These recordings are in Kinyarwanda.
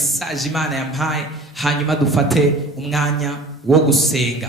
message Imana yampaye, hanyuma dufate umwanya wo gusenga.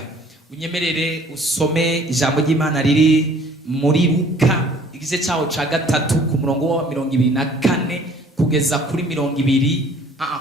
Unyemerere usome ijambo ry'Imana riri muri Luka igice cyaho ca gatatu ku murongo wa 24 kugeza kuri 20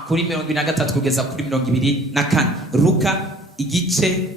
kuri 23 kugeza kuri 24. Luka igice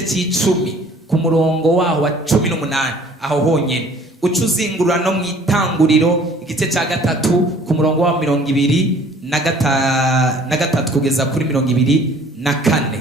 c'10 ku murongo waho wa 18 aho honyene. Ucuzingurura no mu Itanguriro igice cya gatatu ku murongo wa 23 kugeza kuri 24.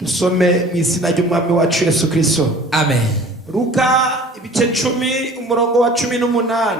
Dusome mu izina ry'Umwami wacu Yesu Kristo. Amen. Luka ibice 10 umurongo wa 18.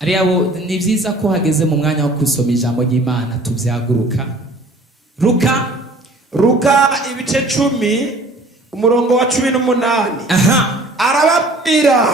Ariabo ni vyiza ko hageze mu mwanya wo kusoma ijambo ry'Imana tuvyaguruka. Luka ibice 10 umurongo wa 18. Arababwira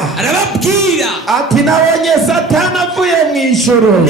ati nabonye Satani avuye mu ijuru.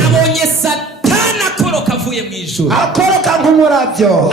Akoroka avuye mu ijuru. Akoroka nk'umuravyo.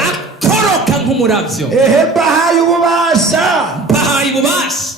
Bahaye ububasha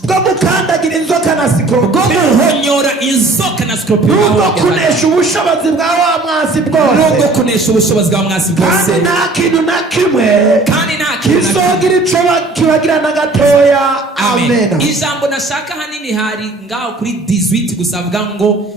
bwo gukandagira inzoka na sikorupiyo, bwo guhonyora inzoka na sikorupiyo, bwo kunesha ubushobozi bwa wa mwasi bwose, kandi nta kintu na kimwe kizogira ico kibagira na gatoya. Amen. Ijambo nashaka hanini hari ngaho kuri 18 gusavuga ngo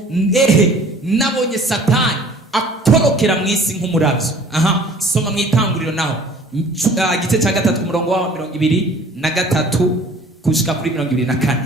nabonye Satani akorokera mu isi nk'umuravyo. Soma mu Itanguriro naho igice cya gatatu ku murongo wa 23 kushika kuri 24.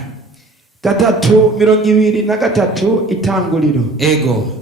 3:23 Itanguriro. Ego.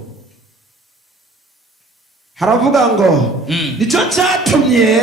Haravuga ngo nico cyatumye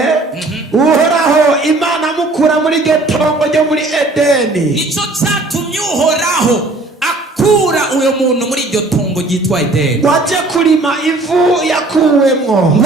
Uhoraho Imana mukura muri getongo ryo muri Edeni. Nico cyatumye Uhoraho akura uyo muntu muri iryo tongo ryitwa Edeni. Waje kurima ivu yakuwemwo.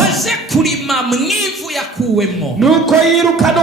Nuko yirukana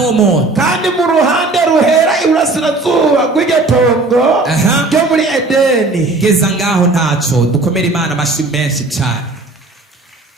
uwo muntu. Kandi mu ruhande ruhera iburasirazuba rw'iryo tongo ryo muri Edeni. Geza ngaho ntaco dukomera Imana amashi menshi cyane.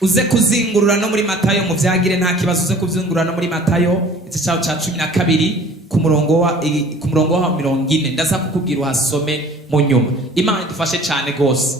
Uze kuzingurura no muri Matayo mu vyagire nta kibazo. Uze kuzingurura no muri Matayo igice cyaho ca 12 ku murongo wa 40. Ndaza kukubwira uhasome mu nyuma. Imana idufashe cyane gose.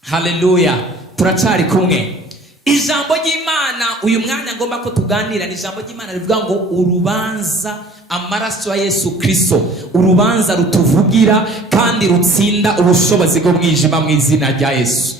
Haleluya. Turacari kumwe. Ijambo ry'Imana uyu mwanya ngomba ko tuganira ni ijambo ry'Imana rivuga ngo urubanza, amaraso ya Yesu Kristo, urubanza rutuvugira kandi rutsinda ubushobozi bwo mwijima mu izina rya Yesu.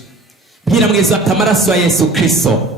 Bwira mwiza ati amaraso ya Yesu Kristo.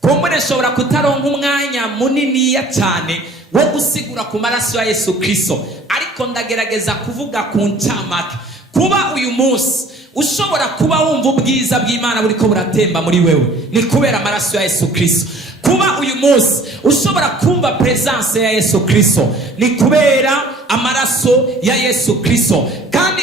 Kumbure shobora kutaronka umwanya munini ya cyane wo gusigura ku maraso ya Yesu Kristo, ariko ndagerageza kuvuga ku ncamake. Kuba uyu munsi ushobora kuba wumva ubwiza bw'Imana buriko buratemba muri wewe, ni kubera amaraso ya Yesu Kristo. Kuba uyu munsi ushobora kumva presence ya Yesu Kristo, ni kubera amaraso ya Yesu Kristo. Kandi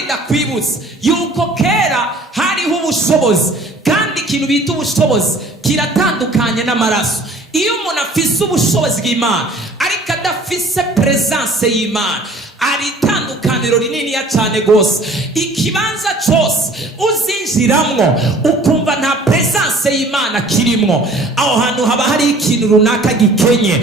ndakwibutsa yuko kera hariho ubushobozi, kandi ikintu bita ubushobozi kiratandukanye n'amaraso. Iyo umuntu afise ubushobozi bw'Imana ariko adafise presence y'Imana, ari itandukaniro rinini ya cyane gose. Ikibanza cyose uzinjiramwo ukumva nta presence y'Imana kirimwo, aho hantu haba hari ikintu runaka gikenye.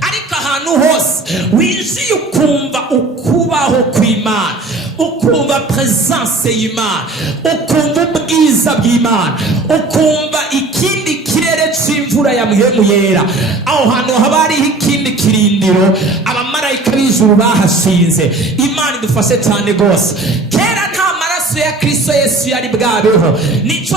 Ariko ahantu hose winjiye ukumva ukubaho kw'Imana, ukumva presence y'Imana, ukumva ubwiza bw'Imana, ukumva ikindi kirere c'imvura ya Mpwemu Yera, aho hantu haba hari ikindi kirindiro abamarayika b'ijuru bahashinze. Imana idufashe cyane gose. Kera nta maraso ya Kristo Yesu yari bwabeho, nico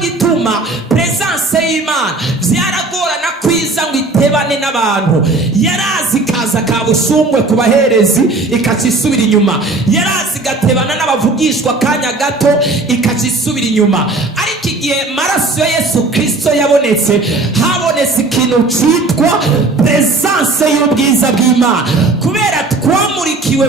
gituma presence y'Imana vyaragorana kwiza ngo itebane n'abantu. Yarazi kaza kabushungwe ku baherezi ikacisubira inyuma, yarazi gatebana n'abavugishwa kanya gato ikacisubira inyuma. Ariko igihe maraso ya Yesu Kristo yabonetse, habonetse ikintu citwa presence y'ubwiza bw'Imana, kubera twamurikiwe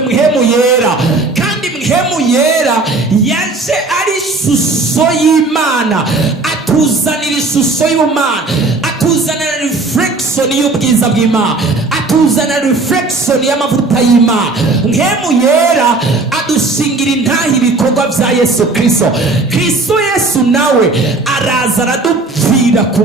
Mpwemu Yera. Kandi Mpwemu Yera yaje ari ishusho y'Imana, atuzanira ishusho y'Imana, atuzanira reflection y'ubwiza bw'Imana, atuzanira reflection y'amavuta y'Imana. Mpwemu Yera adushingira intahi ibikorwa vya Yesu Kristo. Kristo Yesu nawe araza aradupfira ku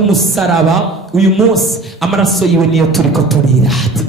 musaraba. Uyu munsi amaraso yiwe niyo turiko turirata.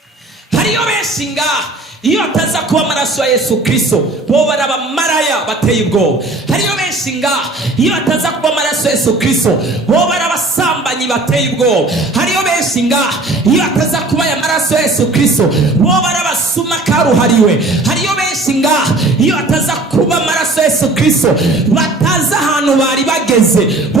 Hariyo benshi ngaha iyo ataza kuba amaraso ya Yesu Kristo bo barabamaraya bateye ubwoba. Hariyo benshi ngaha iyo ataza kuba amaraso ya Yesu Kristo bo barabasambanyi bateye ubwoba. Hariyo benshi ngaha iyo ataza kuba amaraso ya Yesu Kristo bo barabasuma karuhariwe. Hariyo benshi ngaha iyo ataza kuba amaraso ya Yesu Kristo bataza ahantu bari bageze bo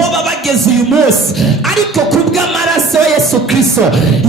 babageze uyu munsi. Ariko kubw'amaraso ya Yesu Kristo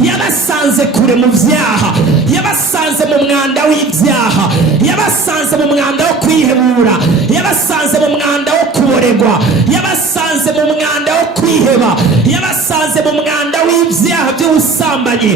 yabasanze kure mu vyaha, yabasanze mu mwanda w'ibyaha, yabasanze mu mwanda wo kwihebura, yabasanze mu mwanda wo kuboregwa, yabasanze mu mwanda wo kwiheba, yabasanze mu mwanda w'ibyaha by'ubusambanyi.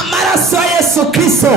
Amaraso ya Yesu Kristo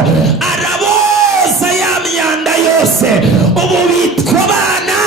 araboza ya myanda yose. Ubu bitwa abana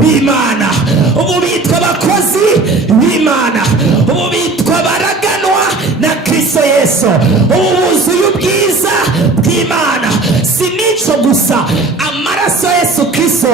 b'Imana, ubu bitwa abakozi b'Imana, ubu bitwa baraganwa na Kristo Yesu. Ubu buzuye ubwiza bw'Imana. Si nico gusa, amaraso ya Yesu Kristo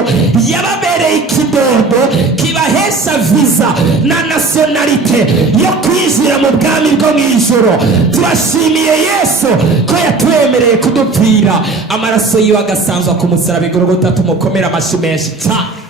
yababereye ikidodo kibahesha visa na nationalite yo kwinjira mu bwami bwo mw'ijoro. Turashimiye Yesu ko yatwemereye kudupfira. Amaraso yiwe agasanzwa ku musaraba igorogota. Tumukomera amashyi menshi cyane.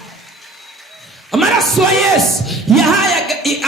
Amaraso ya Yesu yahaye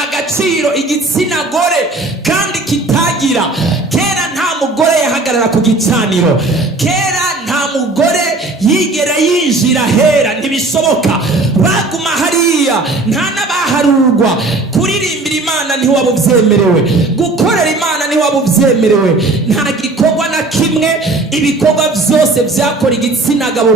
agaciro igitsina gore kandi kitagira. Kera nta mugore yahagarara ku gicaniro, kera nta mugore yigera yinjira hera, ntibishoboka. Baguma hariya, nta n'abaharurwa. Kuririmbira Imana niho waba ubyemerewe, gukorera Imana niho waba ubyemerewe. Nta gikorwa na kimwe, ibikorwa byose byakora igitsina gabo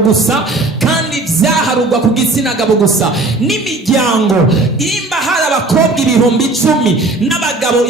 gusa kandi byaharurwa ku gitsina gabo gusa. N'imiryango imba hari abakobwa 10,000 n'abagabo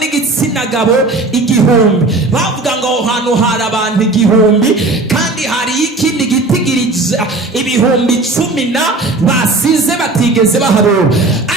n'igitsina gabo 1000, bavuga ngo aho hantu hari abantu 1000 kandi hari ikindi gitigiriza 10,000 basize batigeze baharura.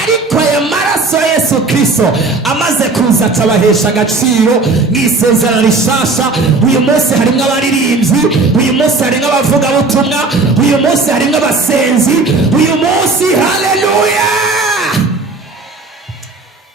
Ariko aya maraso ya Yesu Kristo amaze kuza acabahesha agaciro n'isezerano rishasha. Uyu munsi harimo abaririmbyi, uyu munsi harimo abavuga butumwa, uyu munsi harimo abasenzi, uyu munsi haleluya.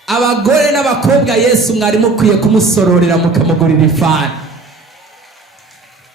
Abagore n'abakobwa Yesu mwari mukwiye kumusororera mukamugurira ifani,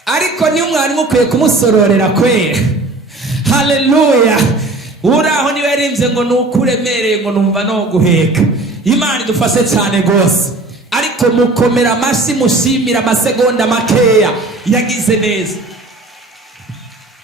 ariko niyo mwari mukwiye kumusororera kwera. Haleluya. Uraho niwe yarimvye ngo nukuremereye ngo numva no guheka. Imana idufashe cyane gose. Ariko mukomera amashyi mushimira amasegonda makeya yagize neza.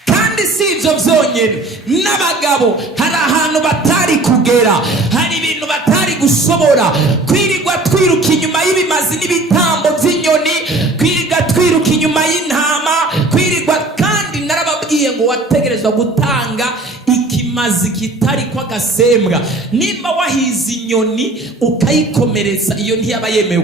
Kandi si ibyo byonyine, n'abagabo hari ahantu batari kugera, hari ibintu batari gushobora. Kwirirwa twiruka inyuma y'ibimazi n'ibitambo by'inyoni, kwirirwa twiruka inyuma y'intama, kwirirwa. Kandi narababwiye ngo wategerezwa gutanga ikimazi kitari kwa gasembwa. Nimba wahiza inyoni ukayikomeretsa, iyo ntiyaba yemewe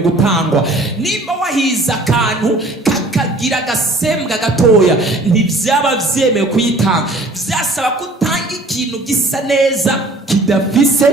gutangwa. Nimba wahiza akantu kakagira gasembwa gatoya, ntibyaba byemewe kuyitanga. Byasaba kutanga ikintu gisa neza kidafise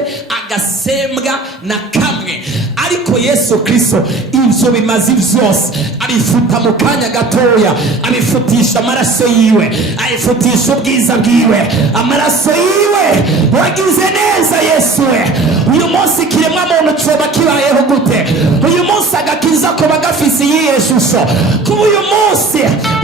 agasembwa na kamwe. Ariko Yesu Kristo ibyo bimazi byose abifuta mu kanya gatoya, abifutisha amaraso yiwe, abifutisha ubwiza bwiwe. Amaraso yiwe wagize neza Yesu we. Uyu munsi kiremwa muntu coba kibayeho gute? Uyu munsi agakiza ko bagafise iyihe shusho? Kuba uyu munsi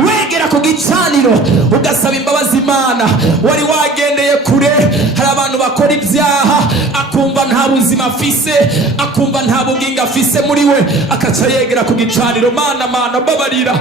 wegera ku gicaniro ugasaba imbabazi Imana, wari wagendeye kure. Hari abantu bakora ibyaha akumva nta buzima afise, akumva nta bugingo afise muri we, akaca yegera ku gicaniro. Mana mbabarira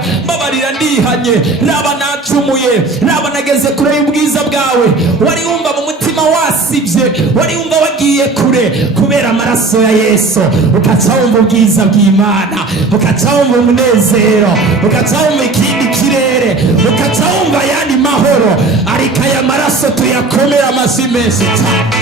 ndihanye, raba nacumuye, raba nageze kure y'ubwiza bwawe. Wari wumva mu mutima wasibye, wari wumva wagiye kure. Kubera amaraso ya Yesu ukaca wumva ubwiza bw'Imana, ukaca wumva umunezero, ukaca wumva ikindi kirere, ukaca wumva yandi mahoro. Ariko aya maraso tuyakomera amashyi menshi cyane.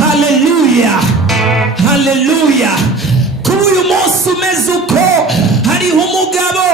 Haleluya, haleluya. Kuba uyu munsi umeze uko, hariho umugabo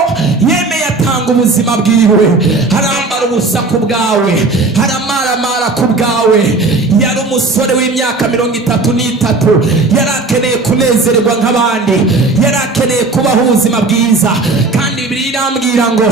yemeye atanga ubuzima bwiwe, harambara ubusa ku bwawe, haramaramara ku bwawe, yari umusore w'imyaka 33, yari akeneye kunezererwa nk'abandi, yari akeneye kubaho ubuzima bwiza. Kandi Bibiliya irambwira ngo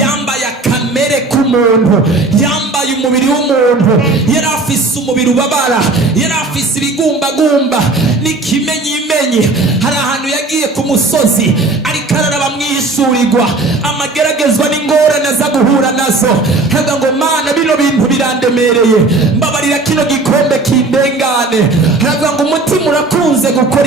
yambaye akamere k'umuntu, yambaye umubiri w'umuntu, yari afise umubiri ubabara, yari afise ibigumbagumba n'ikimenyimenyi. Hari ahantu yagiye ku musozi ariko araraba mwishurirwa amageragezwa n'ingorane aza guhura nazo. Havuga ngo Mana, bino bintu birandemereye, mbabarira kino gikombe kindengane. Havuga ngo umutima urakunze gukora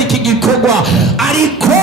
iki gikorwa, ariko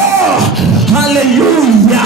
haleluya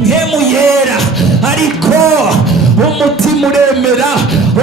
mpemu yera, ariko umutima uremera,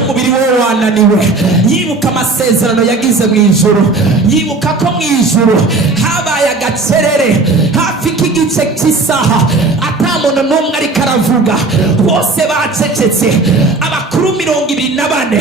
umubiri we wananiwe. Yibuka amasezerano yagize mu ijuru, yibuka ko mu ijuru habaye agacerere hafi k'igice cy'isaha, atamuntu n'umwe ariko aravuga, bose bacecetse. Abakuru 24,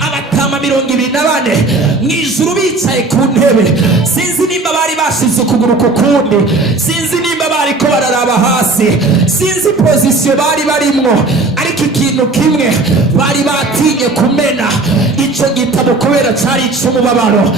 abatama 24 mu ijuru bicaye ku ntebe. Sinzi nimba bari bashize ukuguru ku kundi, sinzi nimba bari ko bararaba hasi, sinzi pozisiyo bari barimwo, ariko ikintu kimwe bari batinye kumena icyo gitabo kubera cyari icy'umubabaro.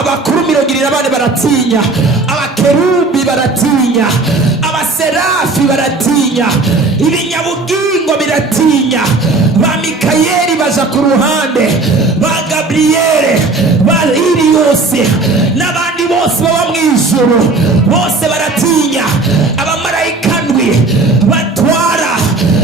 Abakuru 24 baratinya, abakerubi baratinya, abaserafi baratinya, ibinyabugingo biratinya, ba Mikayeli baja ku ruhande, ba Gabriyeli, ba Iriyose n'abandi bose baba mu ijuru, bose baratinya. Abamarayika ndwi batwara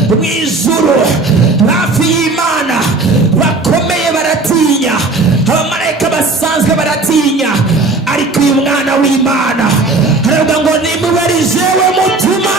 mu ijuru hafi y'Imana bakomeye baratinya, abamarayika basanzwe baratinya, ariko uyu mwana w'Imana aravuga ngo nimubarije we mutima,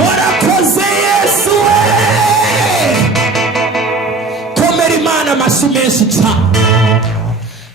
warakoze Yesu we. Komera Imana amashyi menshi cyane.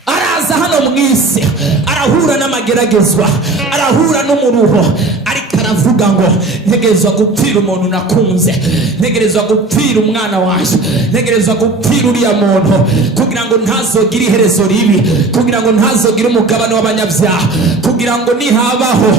Araza hano mu isi, arahura n'amageragezwa, arahura n'umuruho, ariko aravuga ngo ntegerezwa gupfira umuntu nakunze, ntegerezwa gupfira umwana waje, ntegerezwa gupfira uriya muntu kugira ngo ntazogire iherezo ribi, kugira ngo ntazogire umugabane w'abanyabyaha, kugira ngo nihabaho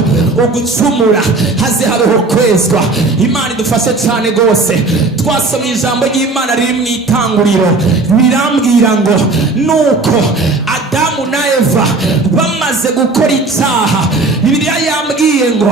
ugucumura haze habeho kwezwa. Imana idufashe cyane gose. Twasomye ijambo ry'Imana riri mu Itanguriro, birambwira ngo nuko Adamu na Eva bamaze gukora icyaha, Bibiliya yambwiye ngo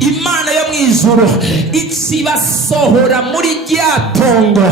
Imana yo mu ijuru ikibasohora muri rya tongo.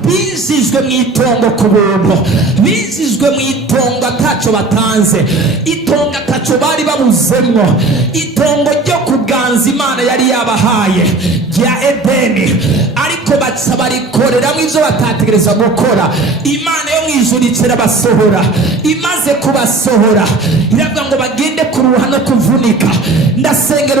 Binjijwe mu itongo ku buntu, binjijwe mu itongo ataco batanze, itongo ataco bari babuzemwo, itongo ryo kuganza Imana yari yabahaye rya Edeni, ariko baca barikoreramo ivyo batategereza gukora. Imana yo mu ijuru icera basohora, imaze kubasohora iravuga ngo bagende kuruha no kuvunika. Ndasengera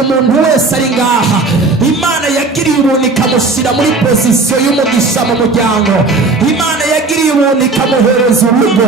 umuntu wese ari ngaha, Imana yagiriye ubuntu ikamushyira muri pozisiyo y'umugisha mu muryango, Imana yagiriye ubuntu ikamuhereza urugo,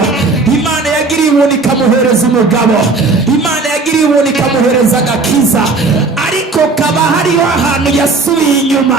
Imana yagiriye ubuntu ikamuhereza umugabo, Imana yagiriye ubuntu ikamuhereza agakiza, ariko kaba hariho ahantu yasubiye inyuma.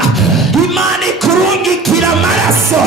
Imana ikurungikira amaraso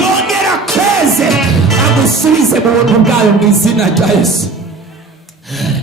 yongera kweze agusubize mu buntu bwayo mu izina rya Yesu.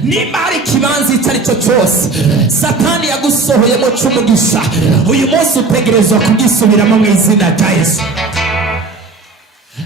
Nimba hari ikibanza icyo ari cyo cyose Satani yagusohoyemo cy'umugisha, uyu munsi utegerezwa kugisubiramo mu izina rya Yesu.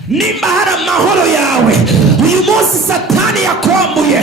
Nimba hari amahoro yawe uyu munsi Satani yakwambuye,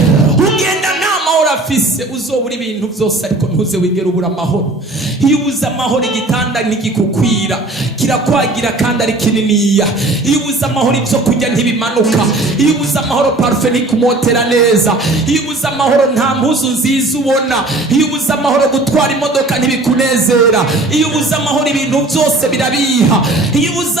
ugenda nta mahoro afise, uzobura ibintu byose ariko ntuze wigera ubura amahoro. Iyo ubuze amahoro igitanda ntigikukwira, kirakwagira kandi ari kininiya. Iyo ubuze amahoro ibyo kurya ntibimanuka, iyo ubuze amahoro parufe ntikumotera neza, iyo ubuze amahoro nta mpuzu nziza ubona, iyo ubuze amahoro gutwara imodoka ntibikunezera, iyo ubuze amahoro ibintu byose birabiha, iyo ubuze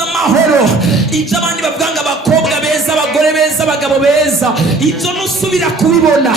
amahoro ibyo abandi bavuga ngo abakobwa beza, abagore beza, abagabo beza, ibyo nusubira kubibona.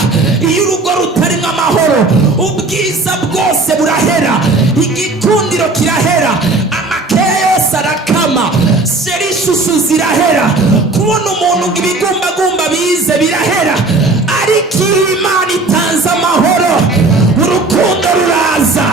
Iyo urugo rutarimo amahoro ubwiza bwose burahera, igikundiro kirahera, amakeya yose arakama, serishushu zirahera, kubona umuntu ngo ibigumbagumba bize birahera. Ariko Imana itanze amahoro, urukundo ruraza,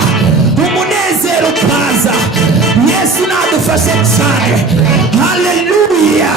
umunezero ukaza. Yesu nadufashe cyane, haleluya.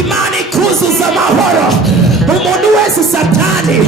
Imana ikuzuza amahoro. Umuntu wese Satani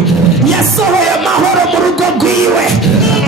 yasohoye amahoro mu rugo rwiwe,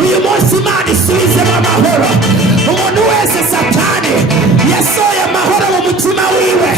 uyu munsi Imana isubizemo amahoro. Umuntu wese Satani yasohoye amahoro mu mutima wiwe,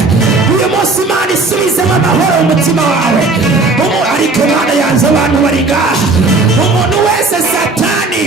uyu munsi Imana isubizemo amahoro umutima wawe. Ariko Imana yanze abantu bari ngaha. Umuntu wese Satani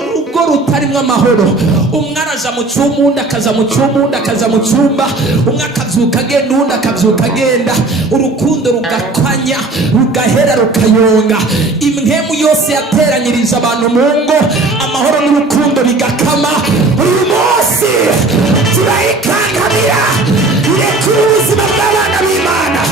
urugo rutarimwo amahoro, umwe araja mu cyumba, undi akaja mu cyumba, undi akaja mu cyumba, umwe akavyuka agenda, undi akavyuka agenda, urukundo rugakanya, rugahera, rukayonga. Imhemu yose yateranyirije abantu mu ngo, amahoro n'urukundo bigakama. Uyu munsi turayikankamira. Irekure ubuzima bw'abana b'Imana,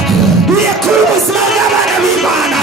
irekure ubuzima bw'abana b'Imana,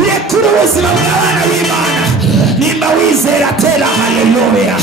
irekure ubuzima bw'abana b'Imana. Nimba wizera tera haleluya.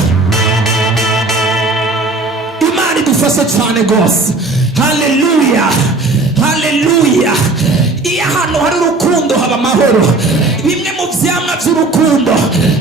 Imana idufashe cyane gose. Haleluya, haleluya. Iyo ahantu hari urukundo haba amahoro. Bimwe mu vyamwa vy'urukundo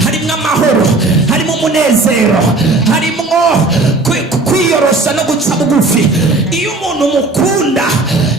harimo amahoro, harimo umunezero, harimo kwiyorosha no guca bugufi. Iyo umuntu mukunda,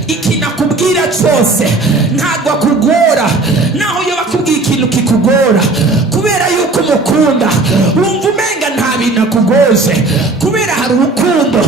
ikintu akubwira cyose ntabwo akugora, naho iyo bakubwiye ikintu kikugora, kubera yuko umukunda wumva umenga nta bintu akugoje, kubera hari urukundo.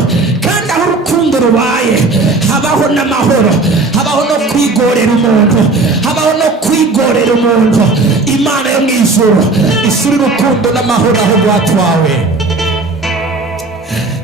Kandi aho urukundo rubaye habaho n'amahoro, habaho no kwigorera umuntu, habaho no kwigorera umuntu. Imana yo mw'ijuru ishyira urukundo n'amahoro aho rwatwawe.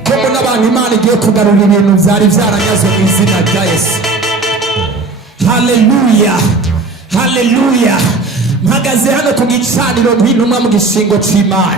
Komo n'abantu Imana igiye kugarura ibintu byari byaranyazwe mu izina rya Yesu. Haleluya, haleluya. Mpagaze hano ku gicaniro nk'intumwa mu gishingo cy'Imana,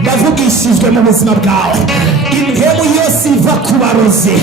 ndavugishijwe mu buzima bwawe. Imhemu yose iva ku barozi,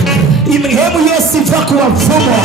imhemu yose iva ku bapfumu,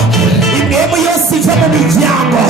imhemu yose iva mu miryango,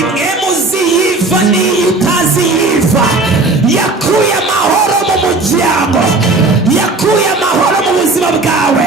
imhemu ziyiva n'iyo utaziyiva, yakuye amahoro mu muryango, yakuye amahoro mu buzima bwawe.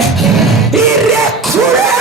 Irekure,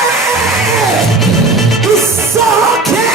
isohoke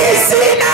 izina.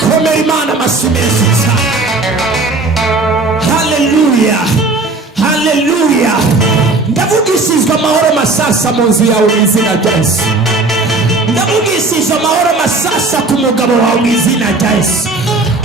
Komera Imana amashyi menshi cyane. Haleluya, haleluya. Ndavugishijwe amahoro masasa mu nzu yawe mu izina rya Yesu. Ndavugishijwe amahoro masasa ku mugabo wawe mu izina rya Yesu.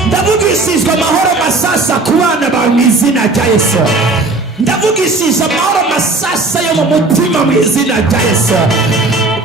Ndavugishijwe amahoro masasa ku bana bawe mu izina rya Yesu. Ndavugishije amahoro masasa yo mu mutima mu izina rya Yesu.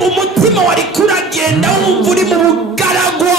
Umutima wari kuragenda wumva uri mu bugaragwa,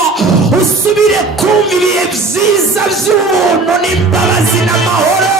usubire kumva ibihe byiza by'ubuntu n'imbabazi n'amahoro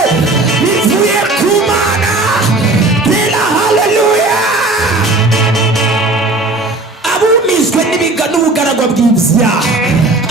bivuye ku Mana. Tera haleluya. Abumijwe n'ubugaragwa bw'ibyaha,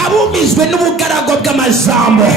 abumijwe n'ubugaragwa bw'amajambo,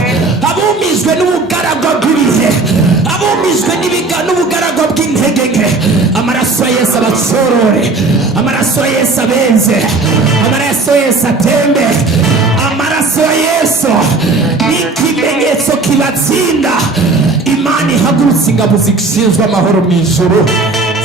abumijwe n'ubugaragwa bw'ibihe, abumijwe n'ubugaragwa bw'intege nke, amaraso ya Yesu abacorore, amaraso ya Yesu abenze, amaraso ya Yesu atembe. Amaraso ya Yesu ni ikimenyetso kibatsinda. Imana ihagurutse ingabo zishinzwe amahoro mu ijuru,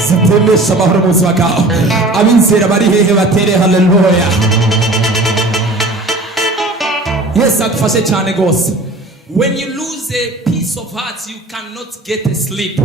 zitemesha amahoro mu buzima bwawe. Abizera bari hehe batere haleluya. Yesu adufashe cyane gose. When you lose a peace of heart, you cannot get a sleep.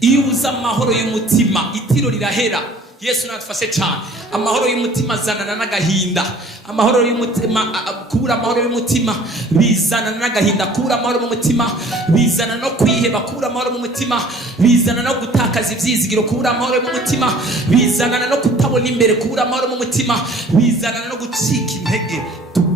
Iyo uza amahoro y'umutima, itiro rirahera. Yesu nadufashe cyane. Amahoro y'umutima azanana n'agahinda. Amahoro y'umutima, kubura amahoro y'umutima bizana n'agahinda. Kubura amahoro mu mutima bizana no kwiheba. Kubura amahoro mu mutima bizana no gutakaza ibyizigiro. Kubura amahoro mu mutima bizana no kutabona imbere. Kubura amahoro mu mutima bizana no gucika intege.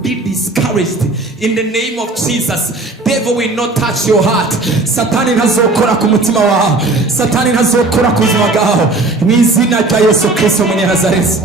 Be discouraged in the name of Jesus. Devil will not touch your heart. Satani ntazokora ku mutima wawe, Satani ntazokora ku buzima bwawe mu izina rya Yesu Kristo Umunyanazareti.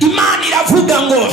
Imana iravuga ngo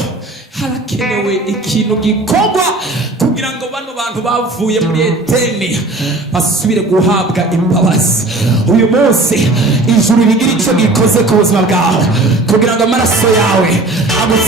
harakenewe ikintu gikorwa kugira ngo bano bantu bavuye muri Edeni basubire guhabwa imbabazi. Uyu munsi ijuru rigira icyo gikoze ku buzima bwawe kugira ngo amaraso yawe,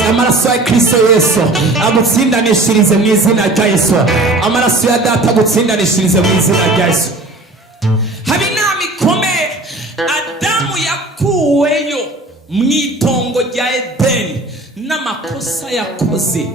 amaraso ya Kristo Yesu agutsindanishirize mu izina rya Yesu. Amaraso ya Data agutsindanishirize mu izina rya Yesu. Haba inama ikomeye Adamu yakuweyo mu itongo rya Edeni n'amakosa yakoze,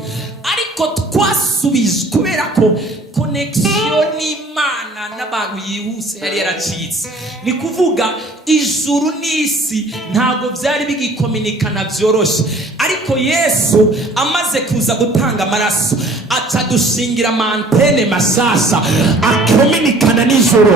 ariko twasubije kubera ko connection n'Imana n'abantu yihuse yari yaracitse. Ni kuvuga ijuru n'isi ntago byari bigikominikana byoroshe, ariko Yesu amaze kuza gutanga amaraso atadushingira mantene masasa akominikana n'ijuru,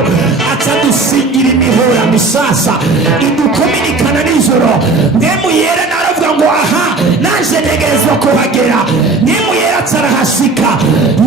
atadushingira imihora misasa idukominikana n'ijuru. nijoro mpemu yera naravuga ngo aha nanje ntegerezwa kuhagera. mpemu yera atarahashika,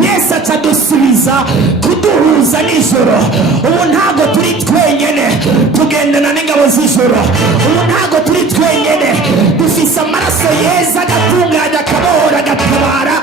Yesu atadusubiza kuduhuza nijoro. ubu ntago turi twenyene tugendana n'ingabo z'ijoro, ubu ntago turi twenyene, dufise amaraso yeza agatunganya akabohora agatabara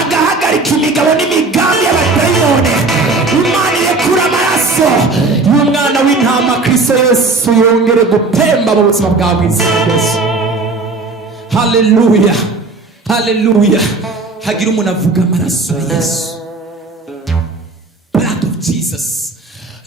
agahagarika imigabo n'imigambi y'abadayimoni. Imana irekura amaraso y'umwana w'intama Kristo Yesu yongere gutemba mu buzima bwawe Yesu. Haleluya, haleluya. hagira umuntu avuga amaraso ya Yesu, blood of Jesus.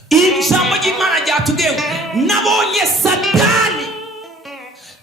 ijambo ry'Imana ryatubwiye nabonye Satani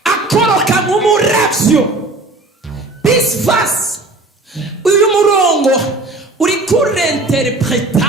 akoroka nk'umuravyo. This verse, uyu murongo uri kurenterpreta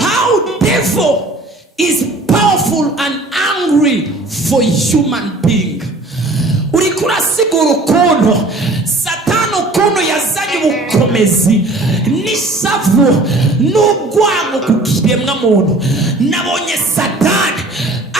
how devil is powerful and angry for human being. uri kurasigura ukuntu Satani ukuntu yazanye ubukomezi n'ishavu n'urwango ku kiremwa muntu. nabonye Satani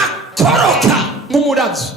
akoroka nk'umuravyo,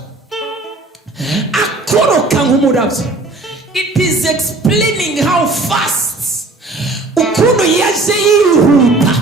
akoroka nk'umuravyo. It is explaining how fast ukuntu yaje yihuta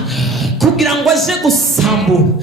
kugira ngo aje gusambura.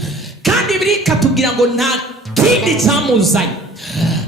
kandi birika tugira ngo nta kindi cyamuzanye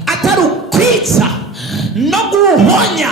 atari ukwica no guhonya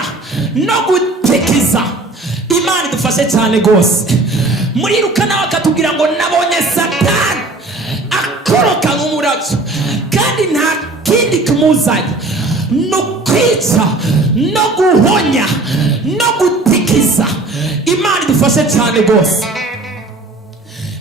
no gutikiza. Imana idufashe cyane gose. muri Luka nawe akatubwira ngo nabonye Satani akoroka nk'umuravyo kandi nta kindi kimuzanye no kwica no guhonya no gutikiza. Imana idufashe cyane gose.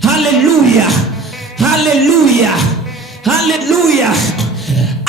Haleluya, haleluya, haleluya.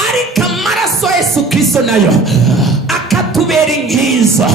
ariko amaraso Yesu Kristo nayo akatubera inkizo.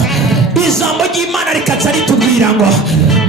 ijambo ry'Imana rikaca ritubwira ngo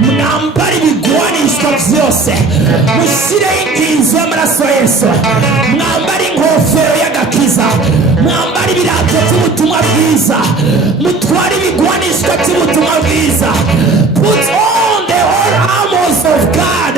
mwambare ibigwanishwa byose, mushireho inkizo y'amaraso ya Yesu, mwambare ingofero y'agakiza, mwambare ibirato by'ubutumwa bwiza, mutware ibigwanishwa by'ubutumwa bwiza. Put on the whole armors of God.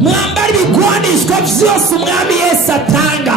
mwambare ibigwanishwa byose umwami Yesu atanga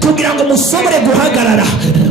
kugira ngo mushobore guhagarara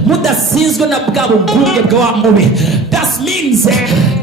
mudasinzwe na bwa bugunge bwa mubi. That means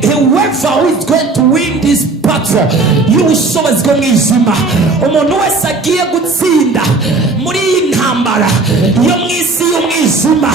whoever who is going to win this battle, y'ubushobozi bwo mwijima, umuntu wese agiye gutsinda muri iyi ntambara yo mu isi y'umwijima.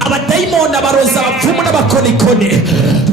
abadayimoni, abarozi, abapfumu n'abakonikoni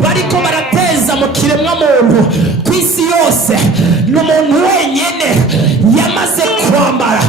bariko barateza mu kiremwa muntu ku isi yose, n'umuntu wenyene yamaze kwambara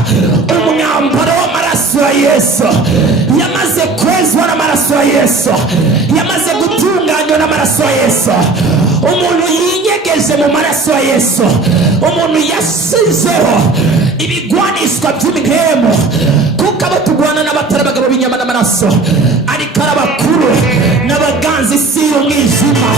umwambaro w'amaraso ya Yesu, yamaze kwezwa n'amaraso ya Yesu, yamaze gutunganywa n'amaraso ya Yesu. umuntu yinyegeje mu maraso ya Yesu, umuntu yasizeho ibigwanishwa by'imihemo. kuko abo tugwana n'abatari abagabo b'inyama n'amaraso, ariko ari abakuru n'abaganzi isi y'umwijima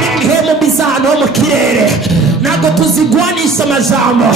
n'imihemo bizahano ho mu kirere. ntabwo tuzigwanisha amajambo,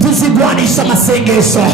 tuzigwanisha amasengesho.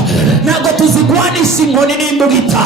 ntabwo tuzigwanisha inkoni n'imbugita,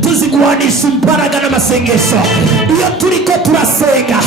tuzigwanisha imbaraga n'amasengesho. iyo turiko turasenga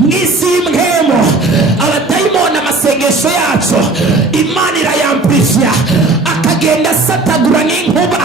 mu isi y'imhemo, abadayimoni amasengesho yacu Imana irayamplifya, akagenda asatagura n'inkuba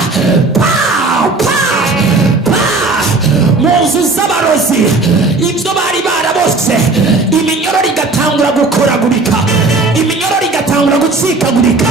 mu nzu z'abarozi. ibyo bari barabose, iminyororo igatangura gukoragurika, iminyororo igatangura gucikagurika.